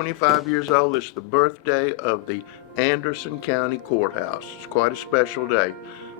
125 years old. It's the birthday of the Anderson County Courthouse. It's quite a special day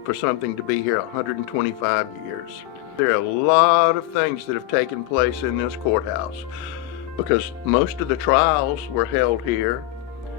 for something to be here 125 years. There are a lot of things that have taken place in this courthouse because most of the trials were held here.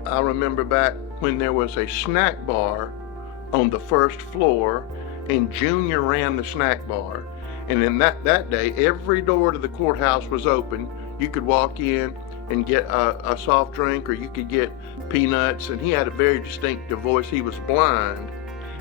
I remember back when there was a snack bar on the first floor, and Junior ran the snack bar. And in that day, every door to the courthouse was open. You could walk in and get a soft drink, or you could get peanuts, and he had a very distinctive voice. He was blind,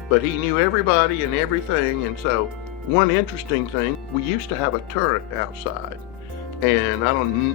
but he knew everybody and everything. And so one interesting thing, we used to have a turret outside, and I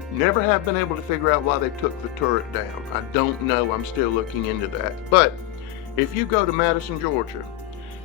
never have been able to figure out why they took the turret down. I don't know. I'm still looking into that. But if you go to Madison, Georgia,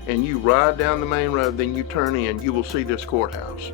and you ride down the main road, then you turn in, you will see this courthouse,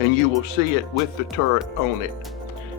and you will see it with the turret on it.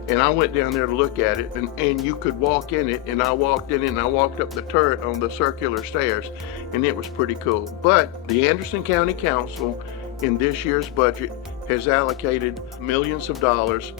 And I went down there to look at it, and you could walk in it, and I walked in it, and I walked up the turret on the circular stairs, and it was pretty cool. But the Anderson County Council in this year's budget has allocated millions of dollars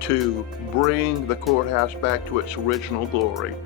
to bring the courthouse back to its original glory.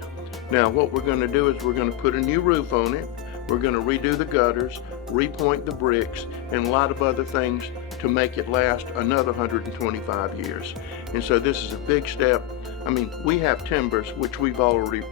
Now what we're going to do is we're going to put a new roof on it. We're going to redo the gutters, repoint the bricks, and a lot of other things to make it last another 125 years. And so this is a big step. I mean, we have timbers, which we've already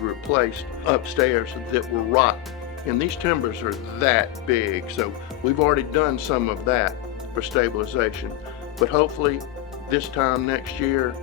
replaced upstairs, that were rot. And these timbers are that big. So we've already done some of that for stabilization. But hopefully this time next year,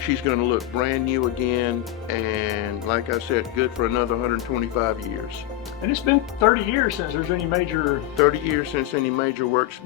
she's going to look brand new again. And like I said, good for another 125 years. And it's been 30 years since there's any major... 30 years since any major work's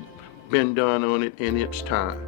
been done on it, and it's time.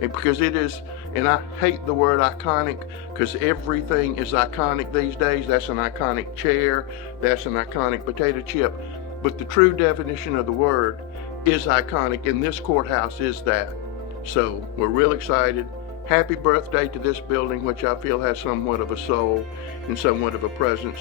And because it is, and I hate the word iconic, because everything is iconic these days. That's an iconic chair, that's an iconic potato chip. But the true definition of the word is iconic, and this courthouse is that. So we're real excited. Happy birthday to this building, which I feel has somewhat of a soul and somewhat of a presence.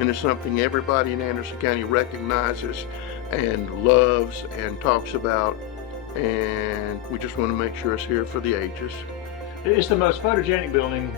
And it's something everybody in Anderson County recognizes and loves and talks about. And we just want to make sure it's here for the ages. It's the most photogenic building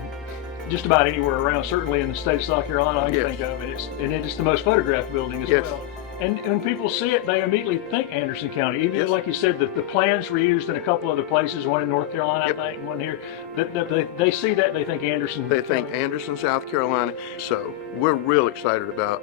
just about anywhere around, certainly in the state of South Carolina I can think of. And it's the most photographed building as well. And when people see it, they immediately think Anderson County. Even like you said, the plans were used in a couple other places, one in North Carolina, I think, and one here. They see that, they think Anderson. They think Anderson, South Carolina. So we're real excited about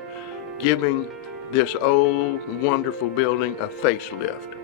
giving this old, wonderful building a facelift.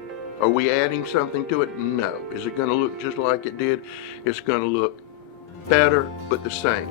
Are we adding something to it? No. Is it going to look just like it did? It's going to look better, but the same.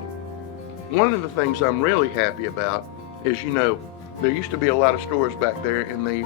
One of the things I'm really happy about is, you know, there used to be a lot of stores back there, and they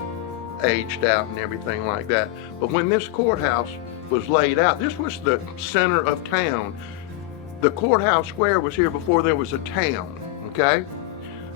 aged out and everything like that. But when this courthouse was laid out, this was the center of town. The courthouse square was here before there was a town, okay?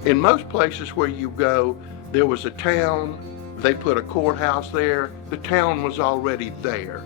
In most places where you go, there was a town, they put a courthouse there, the town was already there.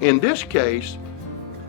In this case,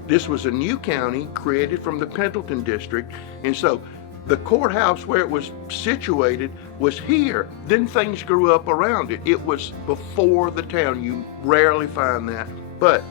this was a new county created from the Pendleton district, and so the courthouse where it was situated was here. Then things grew up around it. It was before the town. You rarely find that. But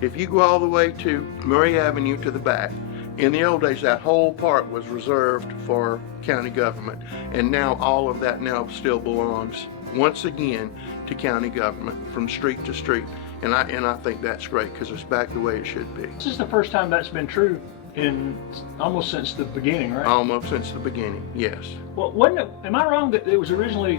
if you go all the way to Murray Avenue to the back, in the old days that whole part was reserved for county government. And now all of that now still belongs once again to county government from street to street. And I think that's great because it's back the way it should be. This is the first time that's been true in almost since the beginning, right? Almost since the beginning, yes. Well, wasn't it, am I wrong that it was originally,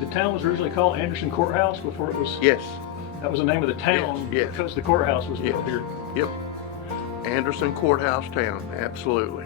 the town was originally called Anderson Courthouse before it was? Yes. That was the name of the town because the courthouse was built here. Yep. Anderson Courthouse Town, absolutely.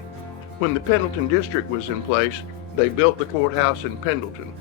When the Pendleton district was in place, they built the courthouse in Pendleton.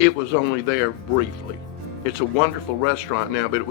It was only there briefly. It's a wonderful restaurant now, but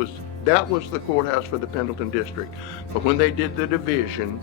that was the courthouse for the Pendleton district. But when they did the division,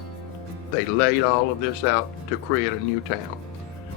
they laid all of this out to create a new town.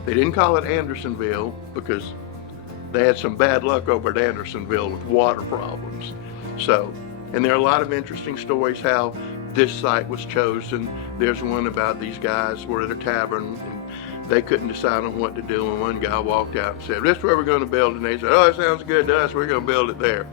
They didn't call it Andersonville because they had some bad luck over at Andersonville with water problems. So, and there are a lot of interesting stories how this site was chosen. There's one about these guys were at a tavern and they couldn't decide on what to do, and one guy walked out and said, "This is where we're going to build," and they said, "Oh, it sounds good to us, we're going to build it there."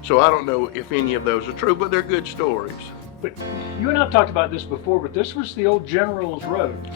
So I don't know if any of those are true, but they're good stories. But you and I have talked about this before, but this was the old General's Road.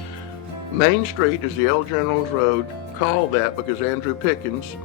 Main Street is the L Generals Road, called that because Andrew Pickens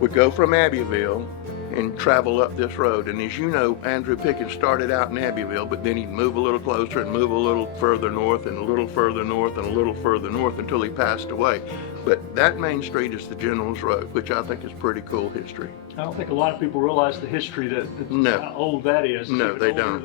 would go from Abbeville and travel up this road. And as you know, Andrew Pickens started out in Abbeville, but then he'd move a little closer and move a little further north and a little further north and a little further north until he passed away. But that Main Street is the Generals Road, which I think is pretty cool history. I don't think a lot of people realize the history No. how old that is. No, It's they older don't.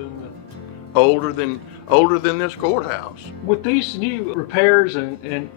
than Older than this courthouse. with these new repairs and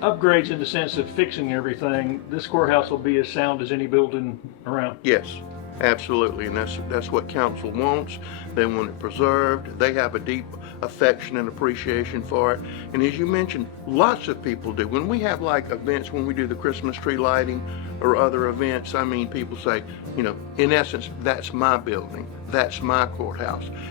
upgrades in the sense of fixing everything, this courthouse will be as sound as any building around. Yes, absolutely, and that's what council wants. They want it preserved. They have a deep affection and appreciation for it. And as you mentioned, lots of people do. When we have like events, when we do the Christmas tree lighting or other events, I mean, people say, you know, in essence, that's my building, that's my courthouse.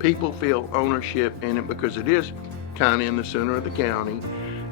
People feel ownership in it because it is kind of in the center of the county,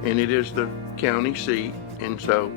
and it is the county seat, and so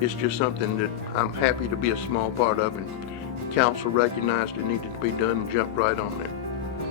it's just something that I'm happy to be a small part of, and council recognized it needed to be done and jumped right on it.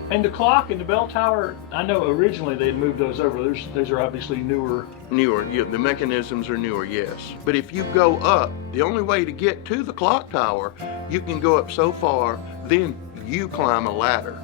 And the clock and the bell tower, I know originally they had moved those over. Those are obviously newer. Newer, yeah, the mechanisms are newer, yes. But if you go up, the only way to get to the clock tower, you can go up so far, then you climb a ladder.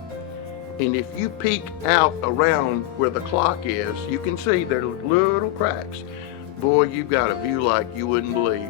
And if you peek out around where the clock is, you can see there are little cracks. Boy, you've got a view like you wouldn't believe.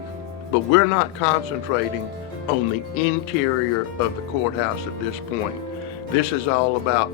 But we're not concentrating on the interior of the courthouse at this point. This is all about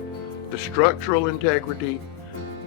the structural integrity,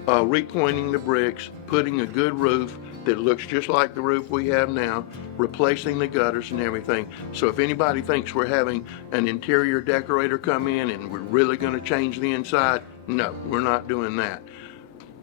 repointing the bricks, putting a good roof that looks just like the roof we have now, replacing the gutters and everything. So if anybody thinks we're having an interior decorator come in and we're really going to change the inside, no, we're not doing that.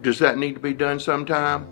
Does that need to be done sometime?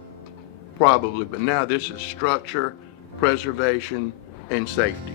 Probably, but now this is structure, preservation, and safety.